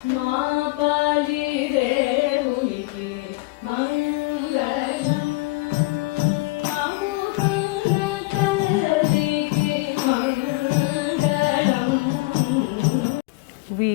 We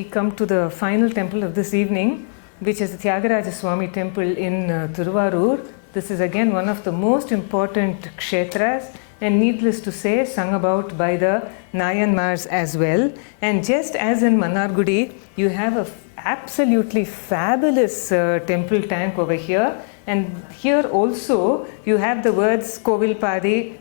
come to the final temple of this evening, which is the Thyagaraja Swami temple in Thiruvarur. This is again one of the most important Kshetras, and needless to say, sung about by the Nayanmars as well. And just as in Mannargudi, you have an absolutely fabulous temple tank over here. And here also, you have the words Kovilpadi,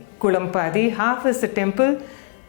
Kulampadi. Half is the temple.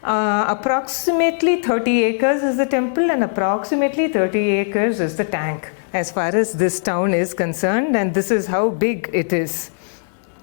Approximately 30 acres is the temple, and approximately 30 acres is the tank as far as this town is concerned, and this is how big it is.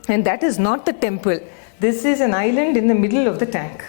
And that is not the temple. This is an island in the middle of the tank.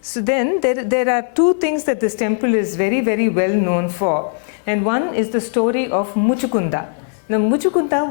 So then there are two things that this temple is very, very well known for. And one is the story of Muchukunda. Now Muchukunda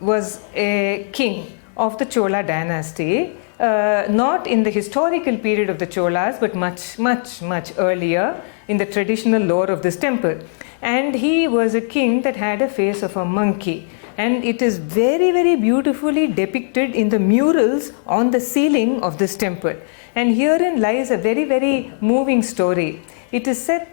was a king of the Chola dynasty. Not in the historical period of the Cholas, but much earlier in the traditional lore of this temple. And he was a king that had a face of a monkey. And it is very, very beautifully depicted in the murals on the ceiling of this temple. And herein lies a very, very moving story. It is said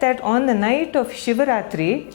that on the night of Shivaratri,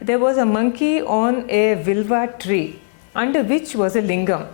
there was a monkey on a vilva tree, under which was a lingam.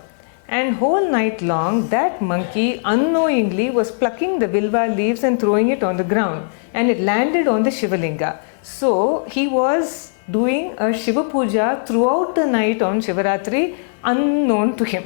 And whole night long, that monkey unknowingly was plucking the vilva leaves and throwing it on the ground. And it landed on the Shivalinga. So he was doing a Shiva Puja throughout the night on Shivaratri, unknown to him.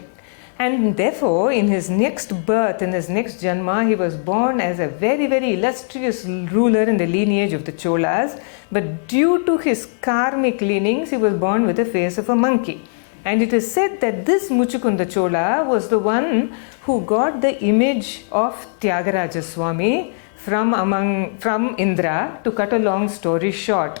And therefore, in his next birth, in his next Janma, he was born as a very, very illustrious ruler in the lineage of the Cholas. But due to his karmic leanings, he was born with the face of a monkey. And it is said that this Muchukunda Chola was the one who got the image of Thyagaraja Swami from Indra, to cut a long story short.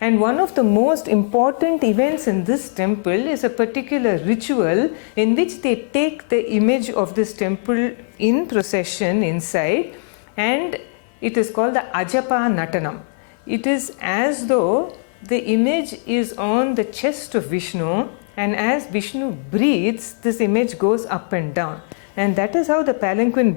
And one of the most important events in this temple is a particular ritual in which they take the image of this temple in procession inside, and it is called the Ajapa Natanam. It is as though the image is on the chest of Vishnu, and as Vishnu breathes, this image goes up and down. And that is how the palanquin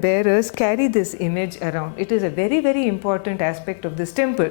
bearers carry this image around. It is a very, very important aspect of this temple.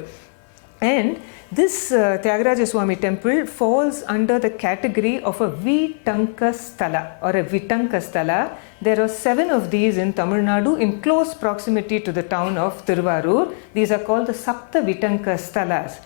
And this Thyagaraja Swami temple falls under the category of a Vitanka Sthala or a Vitanka Sthala. There are 7 of these in Tamil Nadu in close proximity to the town of Thiruvarur. These are called the Sapta Vitanka Sthalas.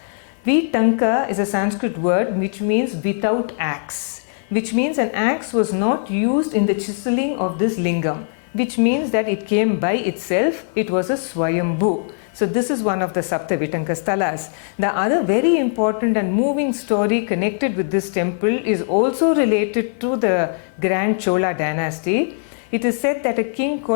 Vitanka is a Sanskrit word which means without axe, which means an axe was not used in the chiseling of this lingam, which means that it came by itself, it was a Swayambhu. So this is one of the Sapta Vitanka Sthalas. The other very important and moving story connected with this temple is also related to the Grand Chola dynasty. It is said that a king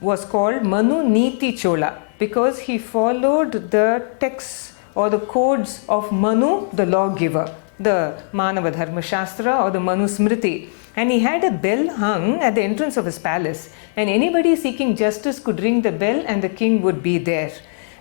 was called Manu Niti Chola because he followed the texts or the codes of Manu, the lawgiver, the Manava Dharma Shastra or the Manu Smriti. And he had a bell hung at the entrance of his palace, and anybody seeking justice could ring the bell and the king would be there.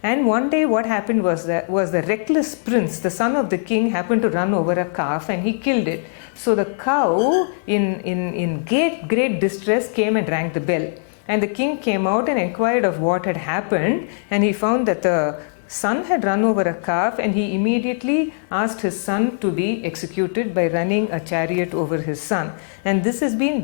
And one day what happened was the reckless prince, the son of the king, happened to run over a calf and he killed it. So the cow in great distress came and rang the bell. And the king came out and inquired of what had happened, and he found that the son had run over a calf, and he immediately asked his son to be executed by running a chariot over his son. And this has been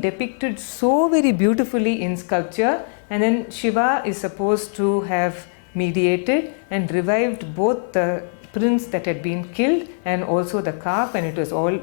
depicted so very beautifully in sculpture, and then Shiva is supposed to have mediated and revived both the prince that had been killed and also the calf, and it was all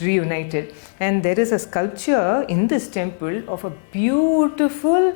reunited. And there is a sculpture in this temple of a beautiful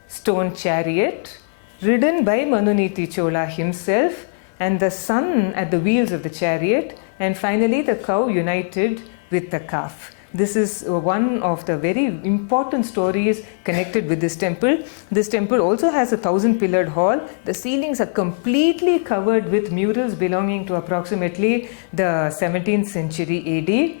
stone chariot ridden by Manuniti Chola himself, and the son at the wheels of the chariot, and finally the cow united with the calf. This is one of the very important stories connected with this temple. This temple also has a 1,000-pillared hall. The ceilings are completely covered with murals belonging to approximately the 17th century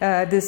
AD. This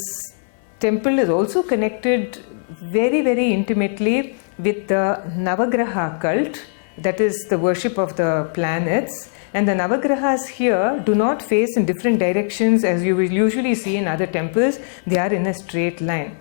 temple is also connected very, very intimately with the Navagraha cult, that is the worship of the planets. And the Navagrahas here do not face in different directions as you will usually see in other temples. They are in a straight line.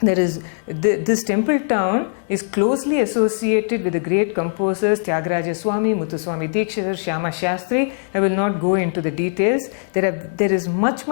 This temple town is closely associated with the great composers Thyagaraja Swami, Muthuswami Dikshidhar, Shyama Shastri. I will not go into the details. There is much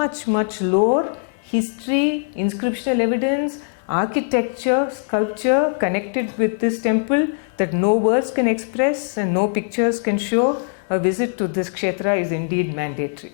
lore, history, inscriptional evidence, architecture, sculpture connected with this temple that no words can express and no pictures can show. A visit to this Kshetra is indeed mandatory.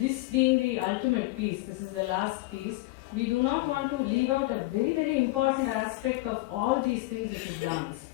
This being the ultimate piece, this is the last piece, we do not want to leave out a very important aspect of all these things, which is dance.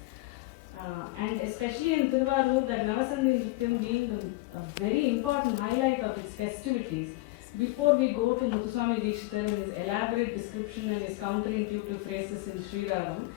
And especially in Thiruvarur, that Navasandhi Nrityam being a very important highlight of its festivities. Before we go to Muthuswami Dikshidhar and his elaborate description and his counterintuitive phrases in Sri Ragam,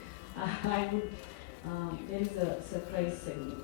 there is a surprise segment.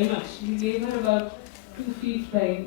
very much. We gave her about 2 feet by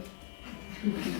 2 feet.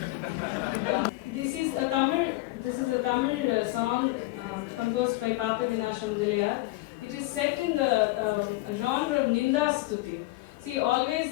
This is a Tamil song composed by Papa Vinashamdilya. It is set in the genre of Ninda Stuti. See, always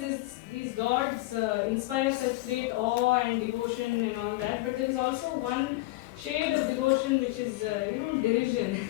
these gods inspire such great awe and devotion and all that, but there is also one shade of devotion which is, derision.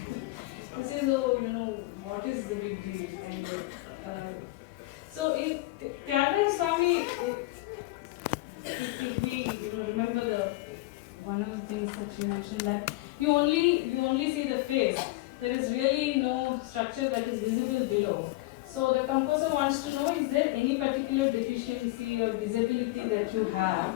This is, what is the big deal? And, so, in Thyagaraja Swami, if we remember one of the things that she mentioned, that you only see the face. There is really no structure that is visible below. So the composer wants to know, is there any particular deficiency or disability that you have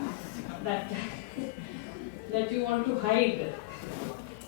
that you want to hide?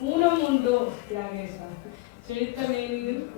Unamundo Thyagaraja.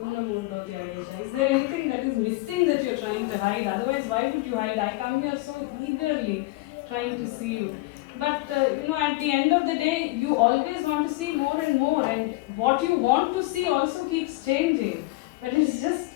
Unamundo Thyagaraja. Is there anything that is missing that you're trying to hide? Otherwise, why would you hide? I come here so eagerly trying to see you. But at the end of the day, you always want to see more and more, and what you want to see also keeps changing. But it's just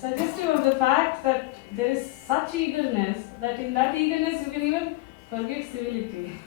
suggestive of the fact that there is such eagerness that in that eagerness you can even forget civility.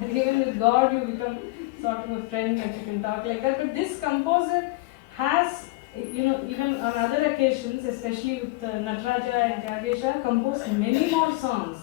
And even with God, you become sort of a friend that you can talk like that. But this composer has, even on other occasions, especially with Nataraja and Thyagaraja, composed many more songs.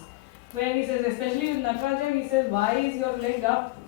Where he says, especially with Nataraja, he says, why is your leg up?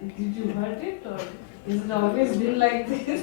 Did you hurt it, or is it always been like this?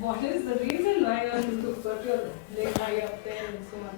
What is the reason why you have to put your leg high up there and so on?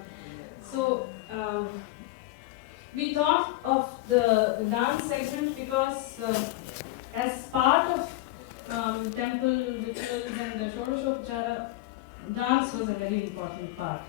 So, we thought of the dance segment because as part of temple rituals and the Shodashopachara, dance was a very important part.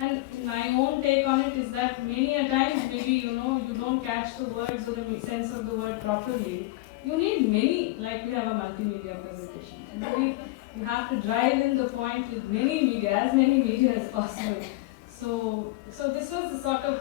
And my own take on it is that many a times maybe you don't catch the words or the sense of the word properly. You need many, like we have a multimedia presentation. And you have to drive in the point with as many media as possible. So this was the sort of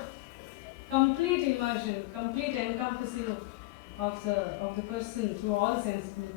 complete immersion, complete encompassing of the person through all sensibilities.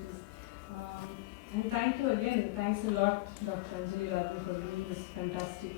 And thanks a lot, Dr. Anjali Raju, for doing this fantastic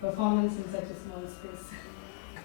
performance in such a small space.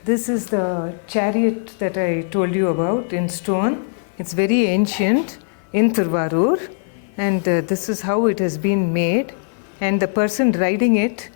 This is the chariot that I told you about in stone. It's very ancient in Thiruvarur, and this is how it has been made. And the person riding it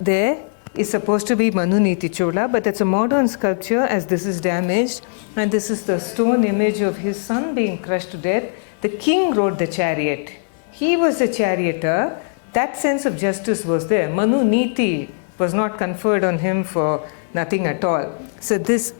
there is supposed to be Manuniti Chola, but it's a modern sculpture as this is damaged. And this is the stone image of his son being crushed to death. The king rode the chariot. He was the charioteer. That sense of justice was there. Manuniti was not conferred on him for nothing at all. So this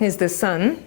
is the sun,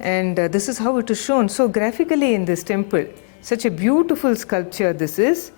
and this is how it is shown. So graphically in this temple, such a beautiful sculpture this is,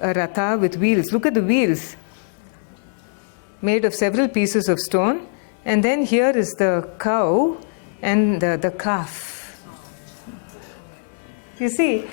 a ratha with wheels. Look at the wheels, made of several pieces of stone. And then here is the cow and the calf. You see,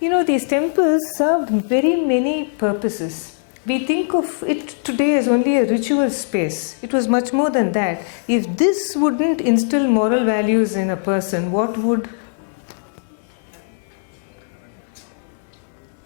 these temples served very many purposes. We think of it today as only a ritual space. It was much more than that. If this wouldn't instill moral values in a person, what would?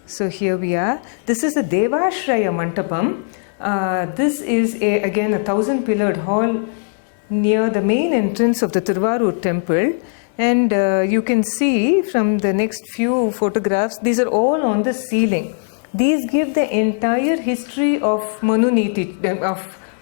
So here we are. This is the Devashraya Mantapam. This is again a 1,000-pillared hall near the main entrance of the Thiruvarur temple. And you can see from the next few photographs, these are all on the ceiling. These give the entire history of Manuniti,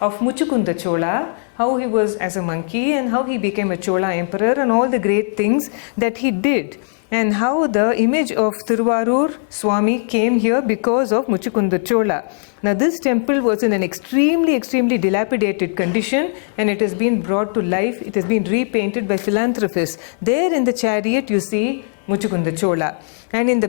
of Muchukunda Chola, how he was as a monkey and how he became a Chola emperor and all the great things that he did, and how the image of Thiruvarur Swami came here because of Muchukunda Chola. Now this temple was in an extremely dilapidated condition, and it has been brought to life. It has been repainted by philanthropists. There in the chariot you see Muchukunda Chola. And in the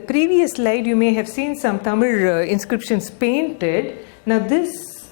previous slide, you may have seen some Tamil inscriptions painted. Now this,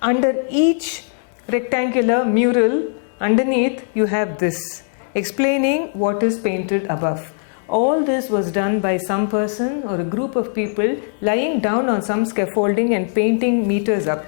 under each rectangular mural, underneath you have this, explaining what is painted above. All this was done by some person or a group of people lying down on some scaffolding and painting meters up.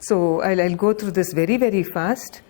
So I'll go through this very fast.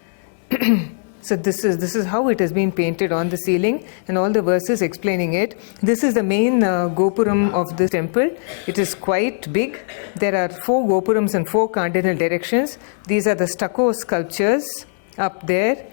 So this is how it has been painted on the ceiling, and all the verses explaining it. This is the main gopuram of the temple. It is quite big. There are 4 gopurams in 4 cardinal directions. These are the stucco sculptures up there.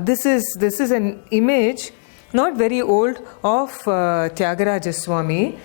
This is an image, not very old, of Thyagaraja Swami.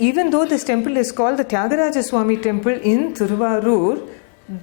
Even though this temple is called the Thyagaraja Swami temple in Thiruvarur,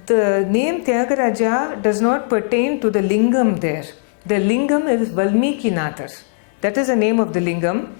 the name Thyagaraja does not pertain to the lingam there. The lingam is Valmiki Nathar. That is the name of the lingam.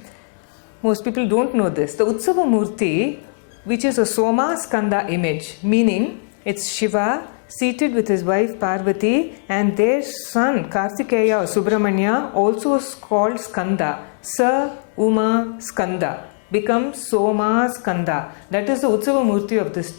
Most people don't know this. The Utsava Murti, which is a Soma Skanda image, meaning it's Shiva seated with his wife Parvati and their son Kartikeya or Subramanya, also called Skanda. Sa Uma Skanda becomes Soma Skanda. That is the Utsava Murti of this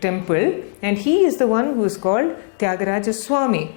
temple, and he is the one who is called Thyagaraja Swami.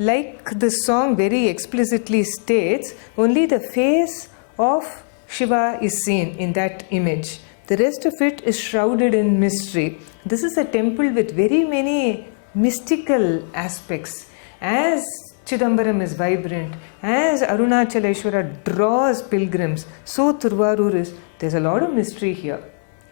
Like the song very explicitly states, only the face of Shiva is seen in that image. The rest of it is shrouded in mystery. This is a temple with very many mystical aspects. As Chidambaram is vibrant, as Arunachaleshwara draws pilgrims, so Thiruvarur is. There's a lot of mystery here.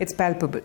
It's palpable.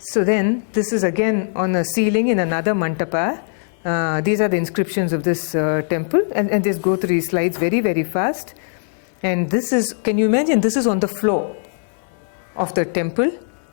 So then, this is again on a ceiling in another mantapa. These are the inscriptions of this temple, and just go through these slides very, very fast. And this is, can you imagine, this is on the floor of the temple.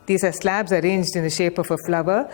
These are slabs arranged in the shape of a flower.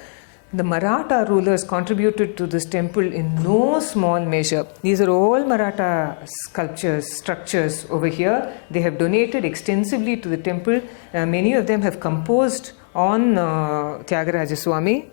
The Maratha rulers contributed to this temple in no small measure. These are all Maratha sculptures, structures over here. They have donated extensively to the temple. Many of them have composed on Thyagaraja Swami.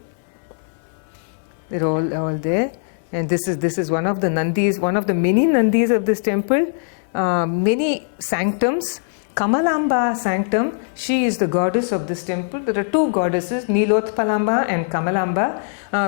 They're all there. And this is one of the Nandis, one of the many Nandis of this temple. Many sanctums. Kamalamba sanctum, she is the goddess of this temple. There are 2 goddesses, Nilotpalamba and Kamalamba.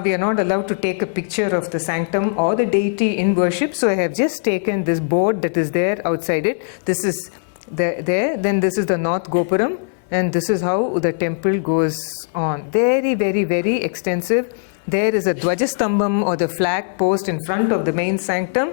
We are not allowed to take a picture of the sanctum or the deity in worship, so I have just taken this board that is there outside it. This is there. Then this is the North Gopuram, and this is how the temple goes on. Very, very, very extensive. There is a Dvajastambam or the flag post in front of the main sanctum.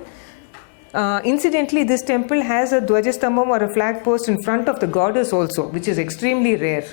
Incidentally, this temple has a Dvajastambam or a flag post in front of the goddess also, which is extremely rare.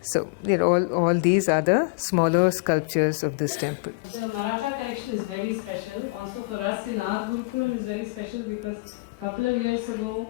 So, all these are the smaller sculptures of this temple. The Maratha collection is very special. Also for us in our Gurukulam is very special because a couple of years ago,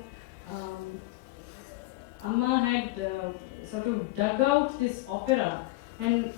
Amma had sort of dug out this opera, and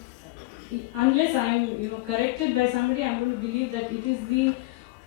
unless I am corrected by somebody, I am going to believe that it is the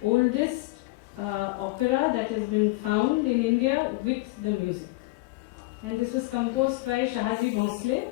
oldest opera that has been found in India with the music. And this was composed by Shahaji Bhosle,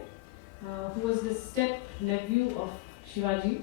who was the step nephew of Shivaji.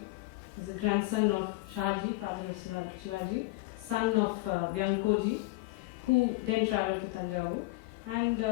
He is the grandson of Shahaji, father of Shivaji, son of Vyankoji, who then travelled to Tanjavur. And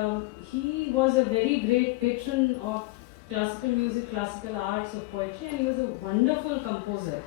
he was a very great patron of classical music, classical arts, of poetry, and he was a wonderful composer.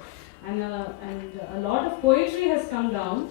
And a lot of poetry has come down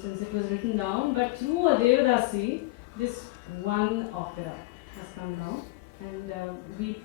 since it was written down, but through a Devadasi, this one opera has come down, and we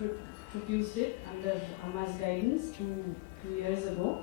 produced it under Amma's guidance two years ago.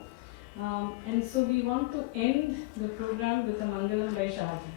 And so we want to end the program with a Mangalam by Shahaji.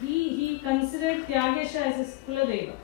He considered Tyagesha as his Kuladeva,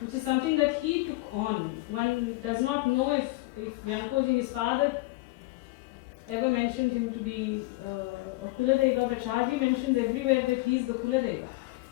which is something that he took on. One does not know if Vyankoji, his father, ever mentioned him to be a Kuladeva, but Shahaji mentions everywhere that he is the Kuladeva.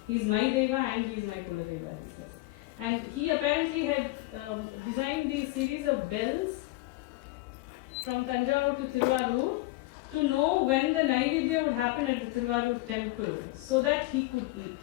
He is my Deva and he is my Kuladeva, he says. And he apparently had designed these series of bells from Tanjavur to Thiruvarur to know when the Naivedya would happen at the Thiruvarur temple so that he could eat.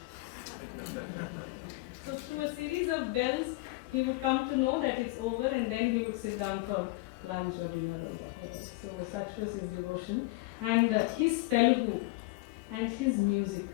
So through a series of bells, he would come to know that it's over, and then he would sit down for lunch or dinner or whatever. So such was his devotion. And his Telugu and his music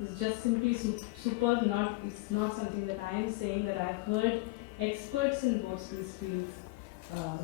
is just simply superb. It's not something that I am saying, that I've heard experts in both these fields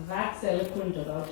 wax eloquent about.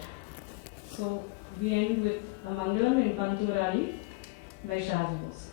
So we end with a Mangalam in Panturali by Shahaji Bose.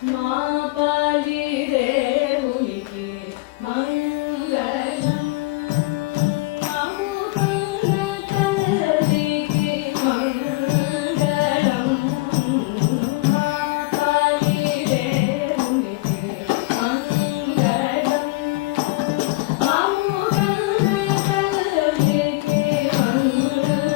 Ma pali devuniki